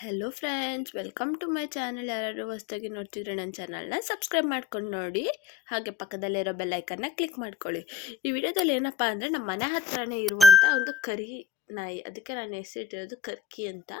Hello friends, welcome to my channel. ಯಾರು ಹೊಸದಾಗಿ ನೋಡ್ತಿದ್ರೆ ನನ್ನ ಚಾನಲ್ನ ಸಬ್ಸ್ಕ್ರೈಬ್ ಮಾಡ್ಕೊಂಡು ನೋಡಿ, ಹಾಗೆ ಪಕ್ಕದಲ್ಲಿರೋ ಬೆಲ್ ಐಕನ್ನ ಕ್ಲಿಕ್ ಮಾಡ್ಕೊಳ್ಳಿ. ಈ ವಿಡಿಯೋದಲ್ಲಿ ಏನಪ್ಪ ಅಂದರೆ ನಮ್ಮ ಮನೆ ಹತ್ರನೇ ಇರುವಂಥ ಒಂದು ಕರಿ ನಾಯಿ, ಅದಕ್ಕೆ ನಾನು ಹೆಸರಿಟ್ಟಿರೋದು ಕರ್ಕಿ ಅಂತ.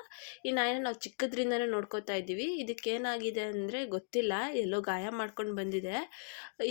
ಈ ನಾಯಿನ ನಾವು ಚಿಕ್ಕದ್ರಿಂದನೇ ನೋಡ್ಕೋತಾ ಇದ್ದೀವಿ. ಇದಕ್ಕೇನಾಗಿದೆ ಅಂದರೆ ಗೊತ್ತಿಲ್ಲ, ಎಲ್ಲೋ ಗಾಯ ಮಾಡ್ಕೊಂಡು ಬಂದಿದೆ.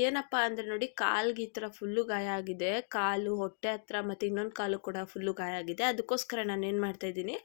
ಏನಪ್ಪ ಅಂದರೆ ನೋಡಿ, ಕಾಲ್ಗೆ ಈ ಥರ ಫುಲ್ಲು ಗಾಯ ಆಗಿದೆ, ಕಾಲು ಹೊಟ್ಟೆ ಹತ್ರ ಮತ್ತು ಇನ್ನೊಂದು ಕಾಲು ಕೂಡ ಫುಲ್ಲು ಗಾಯ ಆಗಿದೆ. ಅದಕ್ಕೋಸ್ಕರ ನಾನು ಏನು ಮಾಡ್ತಾಯಿದ್ದೀನಿ,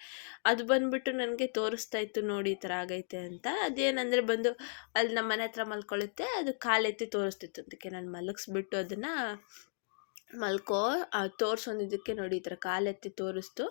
ಅದು ಬಂದುಬಿಟ್ಟು ನನಗೆ ತೋರಿಸ್ತಾ ಇತ್ತು, ನೋಡಿ ಈ ಥರ ಆಗೈತೆ ಅಂತ. ಅದೇನಂದರೆ ಬಂದು ಅಲ್ಲಿ ನಮ್ಮ ಮನೆ ಹತ್ರ ಮಲ್ಕೊಳ್ಳುತ್ತೆ, ಅದು ಕಾಲೆತ್ತಿ ತೋರಿಸ್ತಿತ್ತು. ಅದಕ್ಕೆ ನಾನು ಮಲಗಿಸ್ಬಿಟ್ಟು ಅದನ್ನು ತೋರಿಸೋದಿದ್ದಕ್ಕೆ ನೋಡಿ ಈ ಥರ ಕಾಲೆತ್ತಿ ತೋರಿಸ್ತು.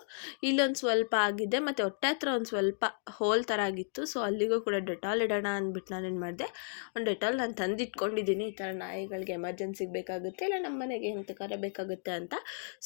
ಇಲ್ಲೊಂದು ಸ್ವಲ್ಪ ಆಗಿದೆ ಮತ್ತು ಹೊಟ್ಟೆ ಹತ್ರ ಒಂದು ಸ್ವಲ್ಪ ಹೋಲ್ ಥರ ಆಗಿತ್ತು. ಸೊ ಅಲ್ಲಿಗೂ ಕೂಡ ಡೆಟಾಲ್ ಇಡೋಣ ಅಂದ್ಬಿಟ್ಟು ನಾನೇನು ಮಾಡಿದೆ, ಒಂದು ಡೆಟಾಲ್ ನಾನು ತಂದಿಟ್ಕೊಂಡಿದ್ದೀನಿ. ಈ ಥರ ನಾಯಿಗಳಿಗೆ ಎಮರ್ಜೆನ್ಸಿಗೆ ಬೇಕಾಗುತ್ತೆ, ಇಲ್ಲ ನಮ್ಮ ಮನೆಗೆ ಎಂತಕ್ಕಾದ್ರೆ ಬೇಕಾಗುತ್ತೆ ಅಂತ.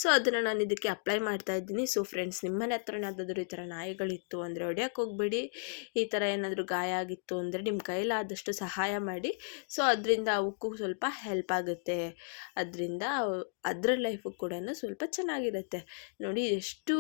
ಸೊ ಅದನ್ನು ನಾನು ಇದಕ್ಕೆ ಅಪ್ಲೈ ಮಾಡ್ತಾ ಇದ್ದೀನಿ. ಸೊ ಫ್ರೆಂಡ್ಸ್, ನಿಮ್ಮ ಮನೆ ಹತ್ರ ಯಾವುದಾದ್ರೂ ಈ ಥರ ನಾಯಿಗಳಿತ್ತು ಅಂದರೆ ಹೊಡೆಯೋಕ್ಕೆ ಹೋಗ್ಬೇಡಿ. ಈ ಥರ ಏನಾದರೂ ಗಾಯ ಆಗಿತ್ತು ಅಂದರೆ ನಿಮ್ಮ ಕೈಲಾದಷ್ಟು ಸಹಾಯ ಮಾಡಿ. ಸೊ ಅದರಿಂದ ಅವಕ್ಕೂ ಸ್ವಲ್ಪ ಹೆಲ್ಪ್ ಆಗುತ್ತೆ. ಅದರಿಂದ ಅದರ ಲೈಫು ಕೂಡ ಸ್ವಲ್ಪ ಚೆನ್ನಾಗಿರುತ್ತೆ. ನೋಡಿ ಎಷ್ಟು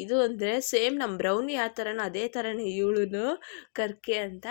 ಇದು ಅಂದರೆ ಸೇಮ್ ನಮ್ಮ ಬ್ರೌನಿ ಆ ಥರನೂ ಅದೇ ಥರನೇ ಇವಳು ಕರ್ಕೆ ಅಂತ.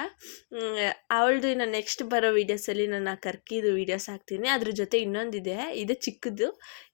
ಅವಳದು ಇನ್ನು ನೆಕ್ಸ್ಟ್ ಬರೋ ವೀಡಿಯೋಸಲ್ಲಿ ನಾನು ಆ ಕರ್ಕಿದು ವೀಡಿಯೋಸ್ ಹಾಕ್ತೀನಿ. ಅದ್ರ ಜೊತೆ ಇನ್ನೊಂದಿದೆ, ಇದು ಚಿಕ್ಕದು,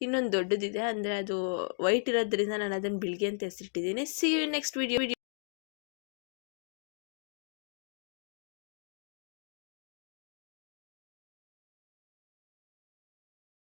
ಇನ್ನೊಂದು ದೊಡ್ಡದಿದೆ. ಅಂದರೆ ಅದು ವೈಟ್ ಇರೋದ್ರಿಂದ ನಾನು ಅದನ್ನು ಬಿಳಿಗೆ ಅಂತ ಹೆಸರಿಟ್ಟಿದ್ದೀನಿ. See you next video.